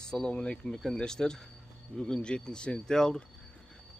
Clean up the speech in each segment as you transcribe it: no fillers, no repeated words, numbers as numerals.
Assalamu alaikum arkadaşlar. Bugün 7. sentyabr.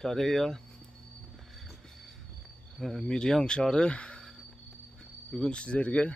Koreya Miryang şahri. Bugün sizlerge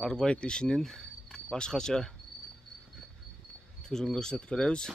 arbait işinin başkaça türünü gösterip berебиz.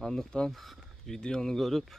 Andıktan videonu görüp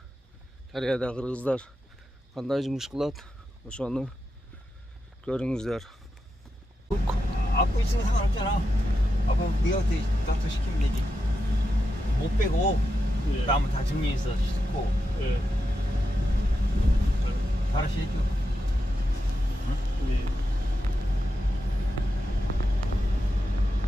Koreyada kırgızlar qanday жумуш кылат, ошону көрүңүздөр. 앞고 있으면 상관없잖아. 앞고 니한테 따뜻 시키면 되지. 못 빼고 남은 다 정리해서 싣고. 알아서 해줘.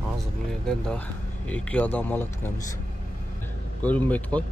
Hazır bu yerden daha 2 adam alatkenimiz. Görünmeydi koy.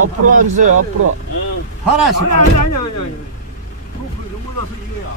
앞으로 앉으세요. 앞으로. 하나씩. 아니. 너무 나서 이거야.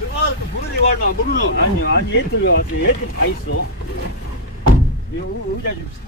내가 또 물을 와나 모르노. 아니 얘들 왔어. 얘들 다 있어. 이 의자 좀 사.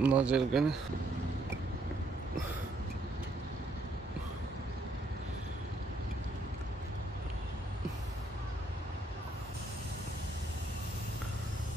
Mына жерге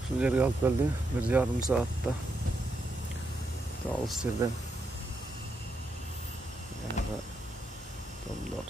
şu жерге алып келди. 1,5 саатта алыс жерден. Tomlar.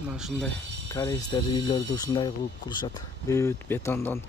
Мына ушундай корейстер үйлөрдү ушундай кылып курушат. Бөт бетондон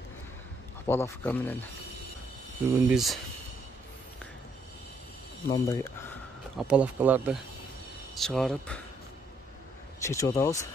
апалавка менен. Bugün biz mınday apalavkalarda çıkarıp çeçip odağız.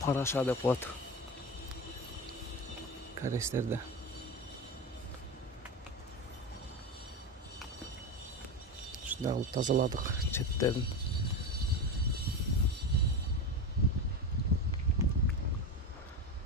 Paraşa depot Koreysler'de. Şunday alıp tazaladık çetlerin.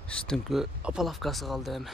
Üstünkü apalavkası kaldı hem.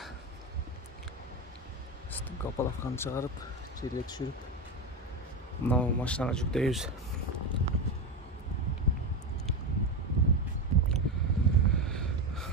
Üstünkü apalavkanı çıkarıp içeriye düşürüp mına maşinaga жүктейбиz.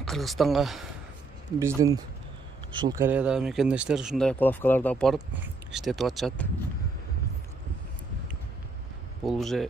Kırgızстанга биздин ушул Кореядагы мекендештер ушундай аpalavкаларды алып барып иштетип атышат. Бул уже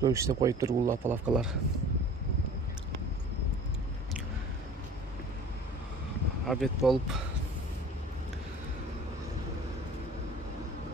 көп иштеп коюптур бул аpalavкалар. Abet bolup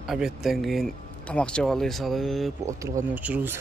abetten keyin tamak jabalı salıp oturgan учурубуз.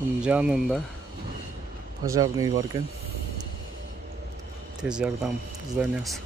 Bunun janында пожарный бар экен. Тез жардам зданиясы.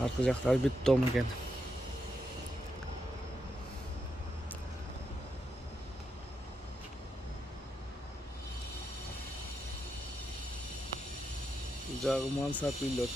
Аркы жакта бетон экен. Жағы мансап үйлер.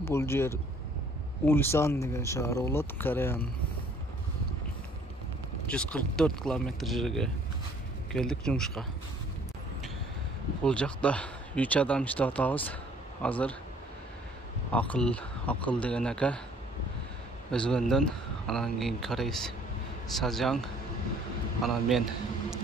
Бұл жер Ульсан деген шаар болот, Кореянын. 144 километр жерге келдик жумушка. Бул жакта 3 адам иштеп атабыз. Азыр акыл деген ака өзгөндөн, анан кийин корейс Сажаң, анан мен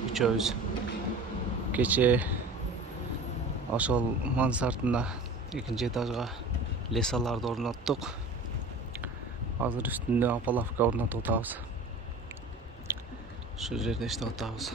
үчөөбүз. Keçe ошол мансартында 2-нчи этажга лесаларды орноттук. Азыр үстүндө апалавка орнотуп атабыз. Şu жерде иштеп атабыз.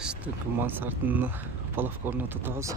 Үстүндө мансартында апалавка орнотуп атабыз.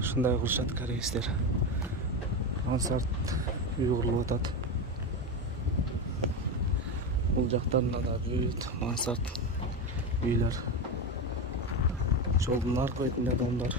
Ушундай кылышат корейстер. Мансарт үй курулуп атат. Бул жактарында да бүт мансарт үйлөр. Жолдун аркы бетинде домдор.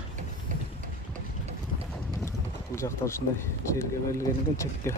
Бул жактар ушундай жерге берилген экен, четке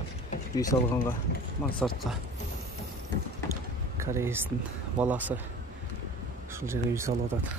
үй салганга, мансартка. Кореецтин баласы ушул жерге үй салып атат.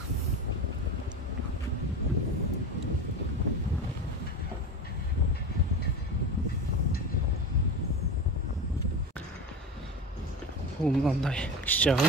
Бул мындай иш жагы.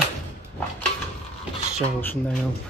Иш жагы ушундай алып.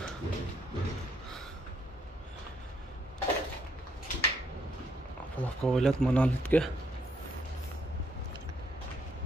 Апалапка коюлат монолитке.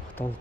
Потолок.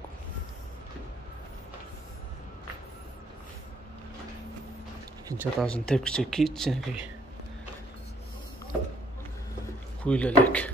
Экинчи этажын тепкиче кичинекей. Куйл элек.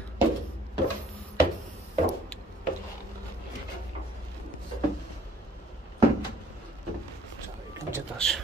Экинчи этаж.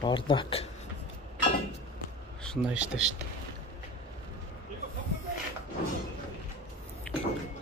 Бардак. Шундай иштешти.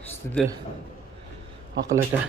Үстүдө Акыл ака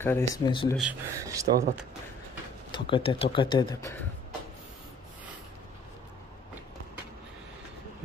кореец менен сүйлөшүп иштеп атат. Токете деп.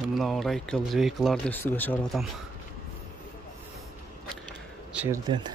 Мен мына рейкаларды үстүгө чыгарып атам. Жерден.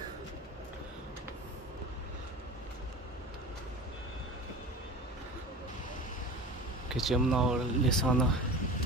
Кече мына лесаны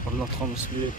орнотконбуз бүт.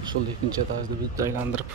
Ушул экинчи этажды бүт айландырып,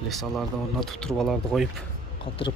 лесаларды орнотуп, турбаларды коюп, катырып.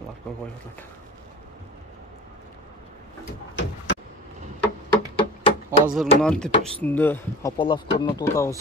Лапка коюп атат. Азыр мынантип үстүндө апалавка орнотуп атабыз.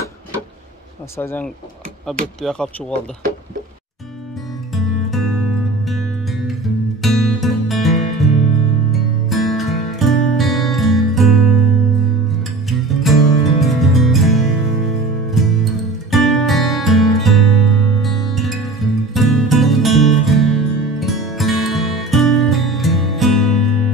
Сайжан обедти якап чыгып алды.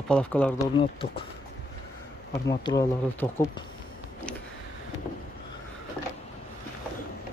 Апалавкаларды орноттук. Арматураларды токуп.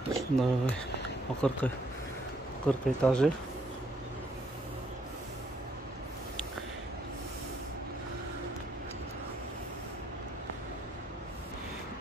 Ушундай акыркы этажы.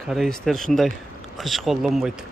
Кореецтер ушундай кыш колдонбойт.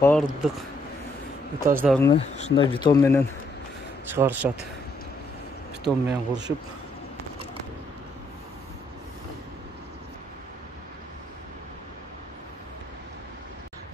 Бардык этаждарыны ушундай бетон менен чыгарышат. Бетон менен курушуп.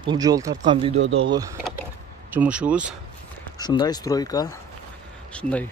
Бул жол тарткан видеодогу жумушубуз ушундай стройка, ушундай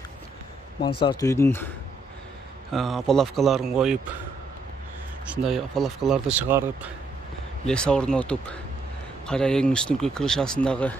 мансарт үйдүн апалавкаларын коюп, ушундай апалавкаларды чыгарып, леса орнотуп, кайра эң үстүнкү крышасындагы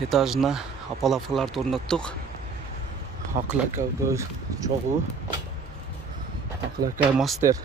этажына апалавкаларды орноттук. Акыл ака көз чогуу. Акыл ака мастер.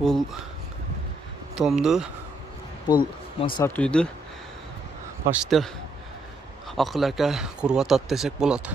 Бул томду, бул мансарт үйдү почти Акыл ака куруп атат десек болот.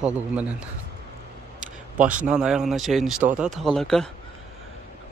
Толугу менен. Башынан аягына чейин иштеп атат Акыл ака.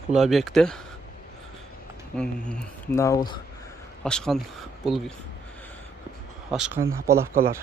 Бул объектте. Мына бул ашкан апалавкалар.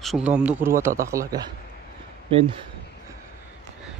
Ушул домду куруп атат Акыл ака. Мен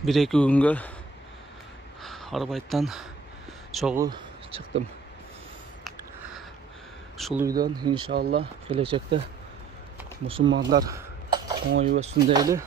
1-2 күнгө арбайттан чогуу чыктым. Ушул үйдөн иншалла келечекте мусулмандар оңой өссүн дейли.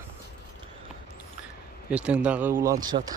Эртең дагы улантышат.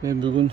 Мен бүгүн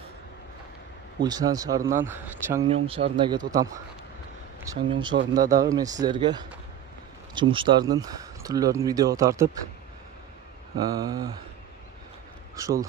Ulsan şаарынан Changmyong шаарына кетип атам. Changmyong шаарында дагы мен силерге жумуштардын түрлөрүн видео тартып, ушул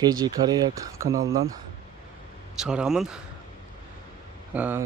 KG Korea каналынан чыгарамын.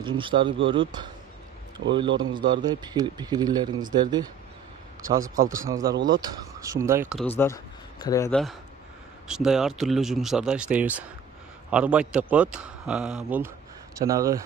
Жумуштарды көрүп, ойлоруңуздарды, пикирлериңиздерди жазып калтырсаңыздар болот. Ушундай кыргыздар Кореяда ушундай ар түрлүү жумуштарда иштейбиз. Арбайт деп коет. Бул жанагы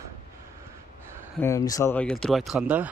мисалга келтирип айтканда,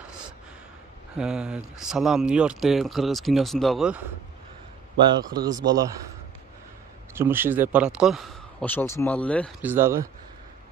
Салам Нью-Йорк деген кыргыз киносундагы баягы кыргыз бала жумуш издеп барат го. Ошол сымал эле биз дагы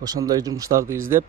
ошондой жумуштарды издеп,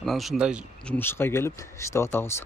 анан ушундай жумушка келип иштеп атабыз.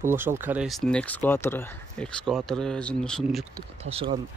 Бул ошол корейстин экскаватору жүк ташыган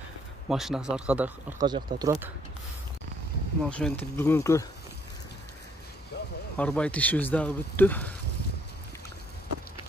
машинасы арка жакта турат. Мына ошентип бүгүнкү арбайт ишибиз дагы бүттү.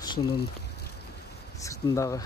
Ушунун сыртындагы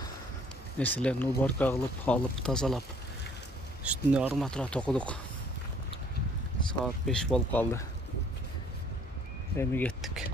нерселерин уборка кылып, алып, тазалап, үстүнө арматура токудук. Saat 5 болуп калды. Эми кеттик.